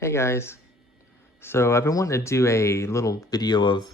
Hey guys, so I've been wanting to do a little video of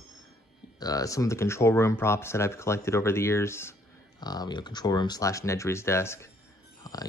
some of the control room props that I've collected over the years. Control room slash Nedry's desk.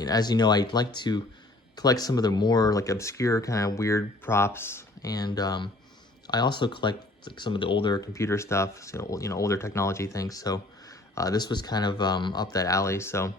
As you know, I like to collect some of the more like obscure kind of weird props, and I also collect like, some of the older computer stuff, so older technology things. So this was kind of up that alley. So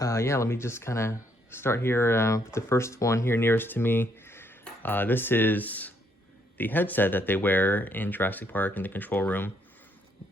yeah, let me just kind of start here with the first one here nearest to me. This is the headset that they wear in Jurassic Park in the control room.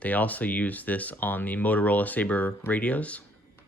They also use this on the Motorola Saber radios,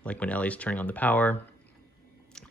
like when Ellie's turning on the power.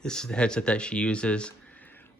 This is the headset that she uses.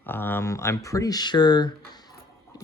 I'm pretty sure,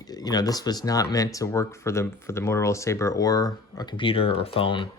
this was not meant to work for the Motorola Saber or a computer or phone.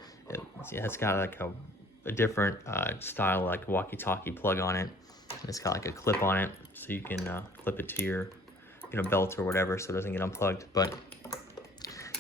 It's got like a different style, like walkie-talkie plug on it. It's got like a clip on it, so you can clip it to your belt or whatever, so it doesn't get unplugged. But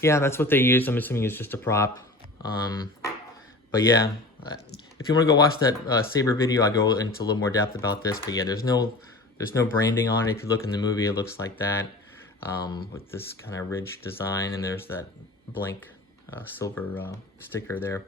yeah, that's what they use. I'm assuming it's just a prop. But yeah, if you want to go watch that Saber video, I go into a little more depth about this. But yeah, there's no branding on it. If you look in the movie, it looks like that, with this kind of ridge design, and there's that blank silver sticker there.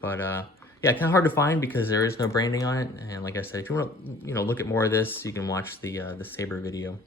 But yeah, kind of hard to find because there is no branding on it. And like I said, if you want to look at more of this, you can watch the Saber video.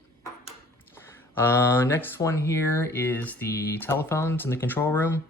Next one here is the telephones in the control room.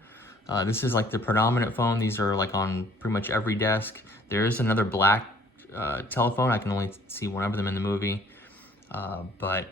This is like the predominant phone. These are like on pretty much every desk. There is another black telephone. I can only see one of them in the movie. But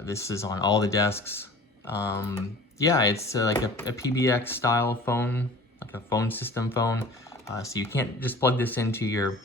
this is on all the desks. Yeah, it's like a PBX style phone, like a phone system phone. So you can't just plug this into your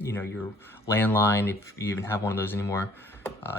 landline if you even have one of those anymore.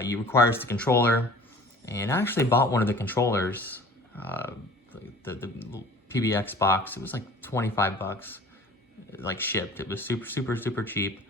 It requires the controller. And I actually bought one of the controllers, the PBX box. It was like 25 bucks, like shipped. It was super cheap.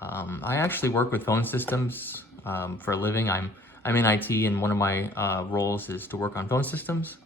I actually work with phone systems for a living. I'm in IT, and one of my roles is to work on phone systems.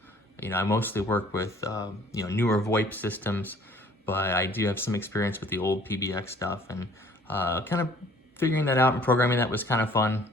I mostly work with newer VoIP systems, but I do have some experience with the old PBX stuff, and kind of figuring that out and programming that was kind of fun.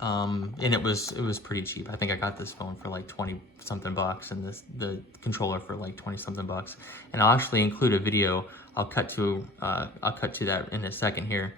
And it was pretty cheap. I think I got this phone for like 20 something bucks, and the controller for like 20 something bucks. And I'll actually include a video. I'll cut to that in a second here.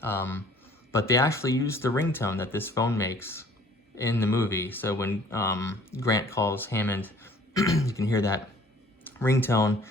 But they actually use the ringtone that this phone makes in the movie. So when Grant calls Hammond, you can hear that ringtone.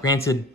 Granted,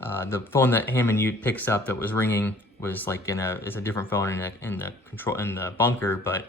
the phone that Hammond picks up that was ringing was like is a different phone in the bunker, but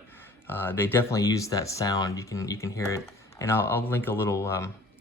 they definitely use that sound. You can hear it, and I'll link a little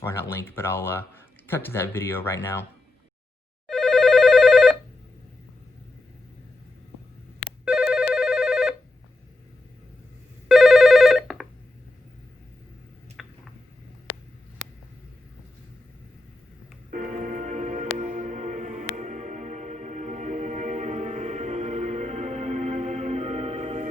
or not link, but I'll cut to that video right now.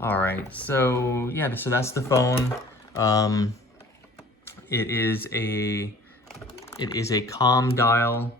All right, so yeah, so that's the phone. It is a COM dial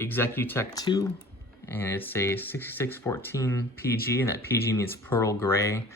Executech 2, and it's a 6614 PG, and that PG means pearl gray.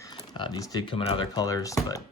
These did come in other colors, but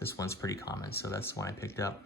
this one's pretty common, so that's the one I picked up.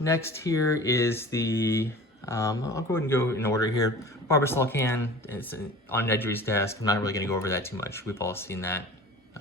Next here is the I'll go ahead and go in order here. Barber Saw can. It's on Nedry's desk. I'm not really going to go over that too much. We've all seen that.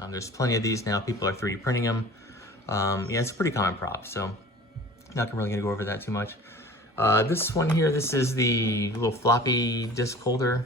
There's plenty of these now. People are 3D printing them. Yeah, it's a pretty common prop, so not really going to go over that too much. This one here, this is the little floppy disk holder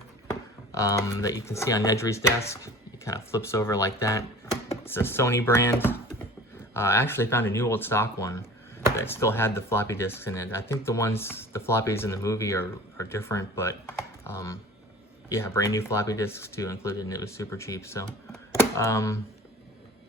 that you can see on Nedry's desk. It kind of flips over like that. It's a Sony brand. I actually found a new old stock one that still had the floppy disks in it. I think the floppies in the movie are different, but yeah, brand new floppy disks too included, and it was super cheap. So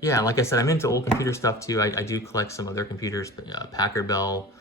yeah, like I said, I'm into old computer stuff too. I do collect some other computers. Packard Bell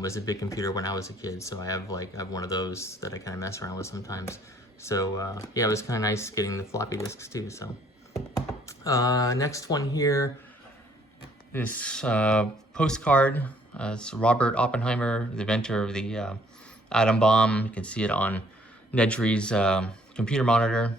was a big computer when I was a kid, so I have one of those that I kind of mess around with sometimes. So yeah, it was kind of nice getting the floppy disks too. So next one here is postcard. It's Robert Oppenheimer, the inventor of the atom bomb. You can see it on Nedry's computer monitor,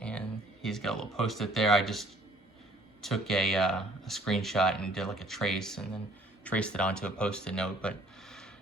and he's got a little post-it there. I just took a screenshot and did like a trace, and then traced it onto a post-it note. But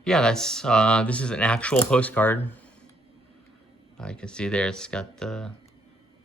yeah, that's this is an actual postcard. You can see there it's got the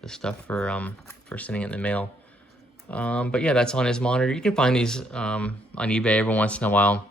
stuff for sending it in the mail. But yeah, that's on his monitor. You can find these on eBay every once in a while.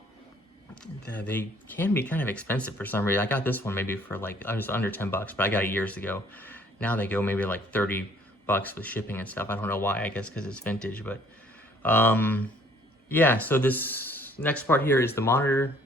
They can be kind of expensive for some reason. I got this one maybe for like, I was under 10 bucks, but I got it years ago. Now they go maybe like 30 bucks with shipping and stuff. I don't know why, I guess because it's vintage, but yeah, so this next part here is the monitor.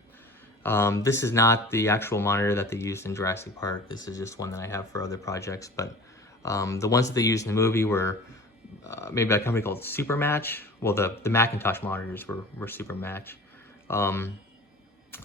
This is not the actual monitor that they used in Jurassic Park. This is just one that I have for other projects, but the ones that they used in the movie were made by a company called Supermatch. Well, the Macintosh monitors were Supermatch.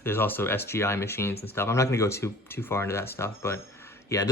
There's also SGI machines and stuff. I'm not gonna go too far into that stuff, but yeah,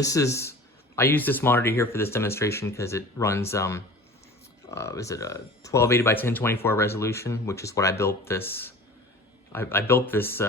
I use this monitor here for this demonstration because it runs, is it a 1280 by 1024 resolution, which is what I built this. I built this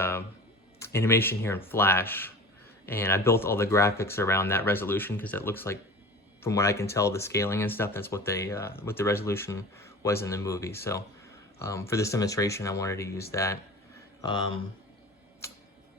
animation here in Flash, and I built all the graphics around that resolution because it looks like, from what I can tell, the scaling and stuff, that's what what the resolution was in the movie. So for this demonstration, I wanted to use that.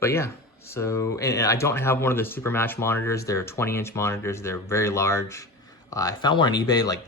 But yeah, so, and I don't have one of the Supermatch monitors. They're 20-inch monitors. They're very large. I found one on eBay like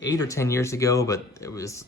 8 or 10 years ago, but it was,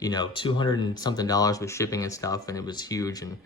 you know, $200 and something with shipping and stuff, and it was huge. And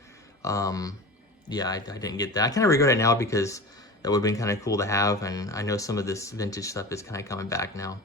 yeah, I didn't get that. I kind of regret it now because that would have been kind of cool to have, and I know some of this vintage stuff is kind of coming back now.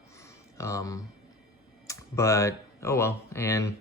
But oh well. And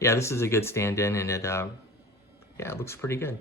yeah, this is a good stand-in, and it yeah, it looks pretty good.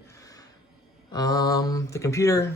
The computer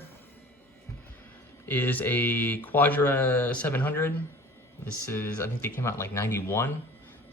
is a Quadra 700. This is, I think they came out in like 91.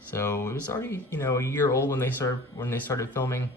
So it was already, you know, a year old when they started filming.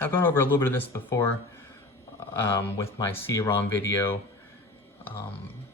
I've gone over a little bit of this before with my CD-ROM video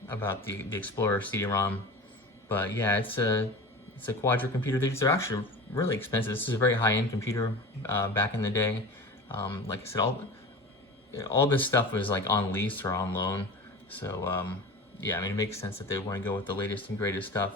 about the Explorer CD-ROM. But yeah, it's a Quadra computer. These are actually really expensive. This is a very high-end computer back in the day. Like I said, all this stuff was like on lease or on loan. So yeah, I mean, it makes sense that they want to go with the latest and greatest stuff.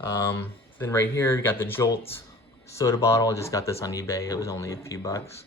Then right here, you got the Jolts soda bottle. I just got this on eBay. It was only a few bucks.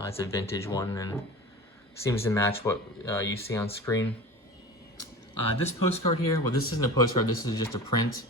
It's a vintage one and seems to match what you see on screen. This postcard here, well, this isn't a postcard. This is just a print.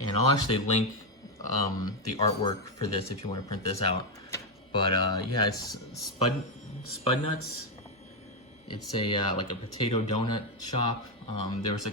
And I'll actually link the artwork for this if you want to print this out. But yeah, it's Supdnuts. It's a like a potato donut shop. There was a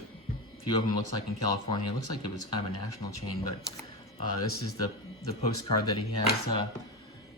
few of them, looks like, in California. It looks like it was kind of a national chain, but this is the postcard that he has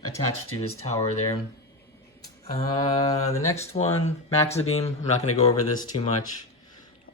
attached to his tower there. The next one, Maxibeam. I'm not going to go over this too much.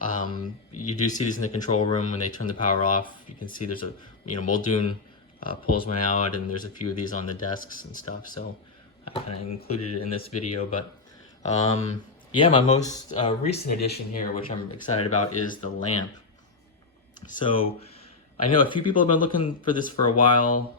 You do see these in the control room when they turn the power off. You can see there's a, you know, Muldoon pulls one out, and there's a few of these on the desks and stuff. So I kind of included it in this video, but yeah, my most recent addition here, which I'm excited about, is the lamp. So I know a few people have been looking for this for a while.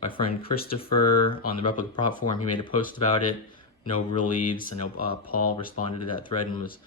My friend Christopher on the Replica Prop Forum, he made a post about it. No real leads. I know Paul responded to that thread and was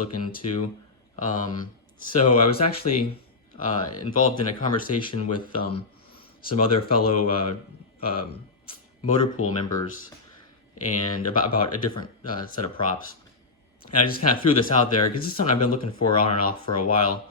looking too. So I was actually involved in a conversation with some other fellow motor pool members and about a different set of props. And I just kind of threw this out there because it's something I've been looking for on and off for a while.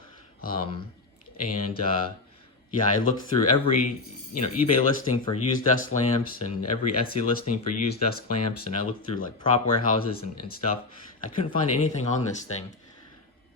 Yeah, I looked through every, you know, eBay listing for used desk lamps and every Etsy listing for used desk lamps, and I looked through like prop warehouses and stuff. I couldn't find anything on this thing.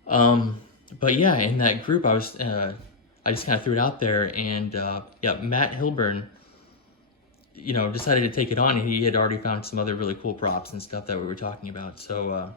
But yeah, in that group, I just kind of threw it out there, and yeah, Matt Hilburn, you know, decided to take it on, and he had already found some other really cool props and stuff that we were talking about. So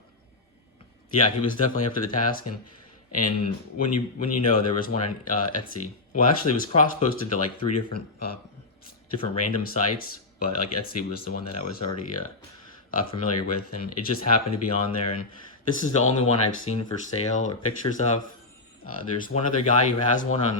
yeah, he was definitely up to the task, and when you know, there was one on Etsy. Well, actually, it was cross-posted to like 3 different random sites, but like Etsy was the one that I was already familiar with, and it just happened to be on there. And this is the only one I've seen for sale or pictures of. There's one other guy who has one on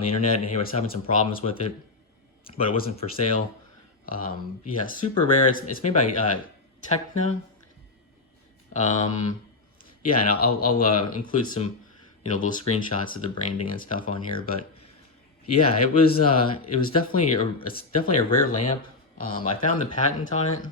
the internet, and he was having some problems with it, but it wasn't for sale. Yeah, super rare. It's made by Tekna. Yeah, and I'll include some, little screenshots of the branding and stuff on here. But yeah, it was definitely it's definitely a rare lamp. I found the patent on it.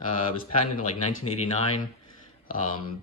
It was patented in like 1989.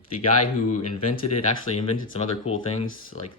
The guy who invented it actually invented some other cool things, like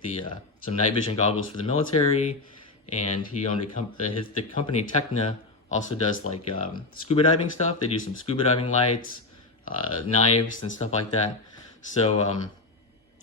some night vision goggles for the military, and he owned the company Tekna also does like scuba diving stuff. They do some scuba diving lights, knives and stuff like that. So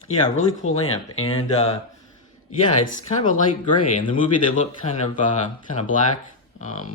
yeah, really cool lamp. And yeah, it's kind of a light gray. In the movie they look kind of black,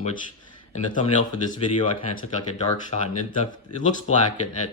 which in the thumbnail for this video I kind of took like a dark shot, and it looks black in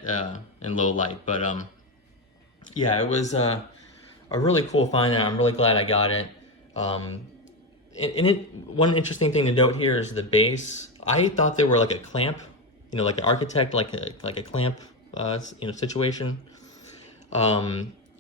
low light. But yeah, it was a really cool find, and I'm really glad I got it. One interesting thing to note here is the base. I thought they were like a clamp, like an architect, like a clamp, situation.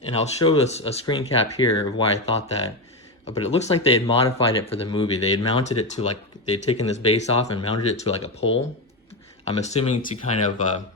And I'll show us a screen cap here of why I thought that. But it looks like they had modified it for the movie. They had mounted it to they'd taken this base off and mounted it to like a pole. I'm assuming to kind of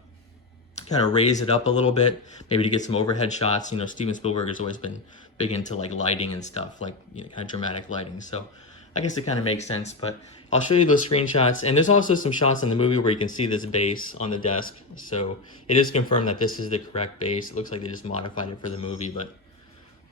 raise it up a little bit, maybe to get some overhead shots. Steven Spielberg has always been big into like lighting and stuff, like kind of dramatic lighting. So I guess it kind of makes sense. But I'll show you those screenshots, and there's also some shots in the movie where you can see this base on the desk. So it is confirmed that this is the correct base. It looks like they just modified it for the movie, but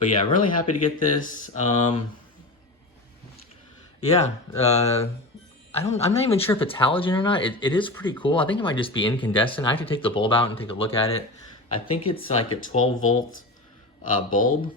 yeah, really happy to get this. Yeah, I'm not even sure if it's halogen or not. It is pretty cool. I think it might just be incandescent. I have to take the bulb out and take a look at it. I think it's like a 12-volt bulb,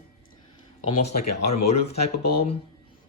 almost like an automotive type of bulb.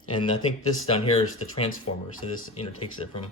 And I think this down here is the transformer. So this, takes it from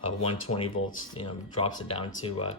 120 volts, drops it down to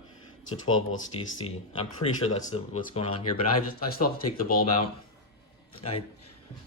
12 volts DC. I'm pretty sure that's what's going on here, but I still have to take the bulb out. I've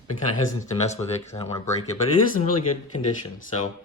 been kind of hesitant to mess with it because I don't want to break it, but it is in really good condition. So,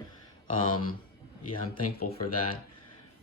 yeah, I'm thankful for that.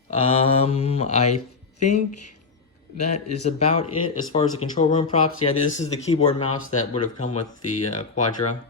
I think that is about it as far as the control room props. Yeah, this is the keyboard mouse that would have come with the Quadra.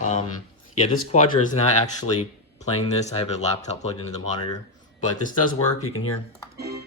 Yeah, this Quadra is not actually playing this. I have a laptop plugged into the monitor, but this does work. You can hear. If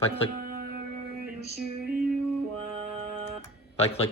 I click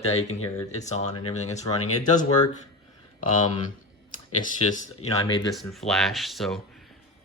that, you can hear it's on and everything. It's running. It does work. It's just, I made this in Flash, so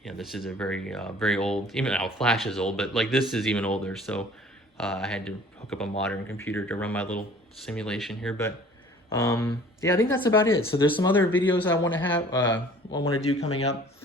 this is a very very old. Even now, Flash is old, but like this is even older. So I had to hook up a modern computer to run my little simulation here. But yeah, I think that's about it. So there's some other videos I want to do coming up.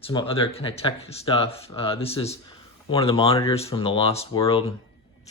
Some other kind of tech stuff. This is one of the monitors from The Lost World.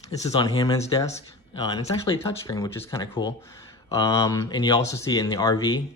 This is on Hammond's desk, and it's actually a touchscreen, which is kind of cool. And you also see it in the RV.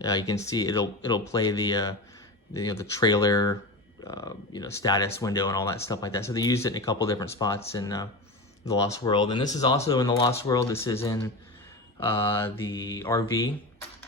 You can see it'll play the trailer, status window and all that stuff like that. So they used it in a couple different spots in The Lost World. And this is also in The Lost World. This is in the RV.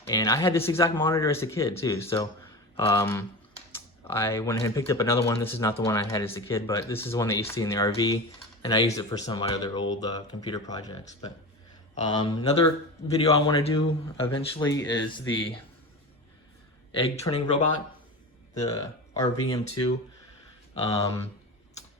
And I had this exact monitor as a kid too. So I went ahead and picked up another one. This is not the one I had as a kid, but this is the one that you see in the RV. And I used it for some of my other old computer projects. But another video I want to do eventually is the egg turning robot, the RVM2.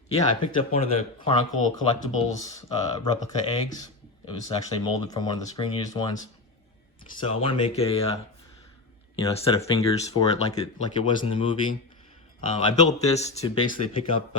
Yeah, I picked up one of the Chronicle Collectibles replica eggs. It was actually molded from one of the screen used ones. So I want to make a set of fingers for it like it was in the movie. I built this to basically pick up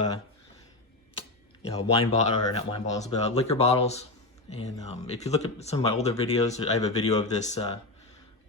wine bottle, or not wine bottles, but liquor bottles. And if you look at some of my older videos, I have a video of this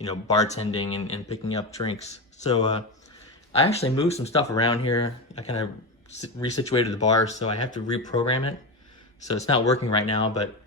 bartending and picking up drinks. So I actually moved some stuff around here. I kind of resituated the bar, so I have to reprogram it. So it's not working right now, but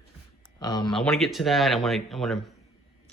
I want to get to that. I want to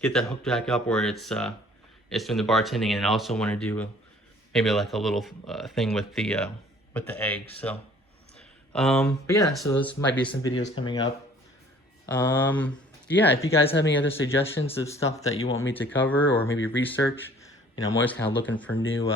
get that hooked back up where it's doing the bartending, and I also want to do maybe like a little thing with the eggs. So but yeah, so those might be some videos coming up. Yeah, if you guys have any other suggestions of stuff that you want me to cover or maybe research, I'm always kind of looking for new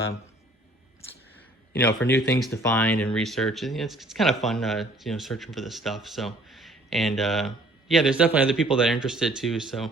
for new things to find and research. And it's kind of fun searching for this stuff. So, and yeah, there's definitely other people that are interested too. So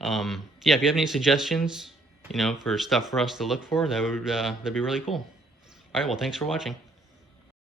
yeah, if you have any suggestions for stuff for us to look for, that'd be really cool. All right, well, thanks for watching.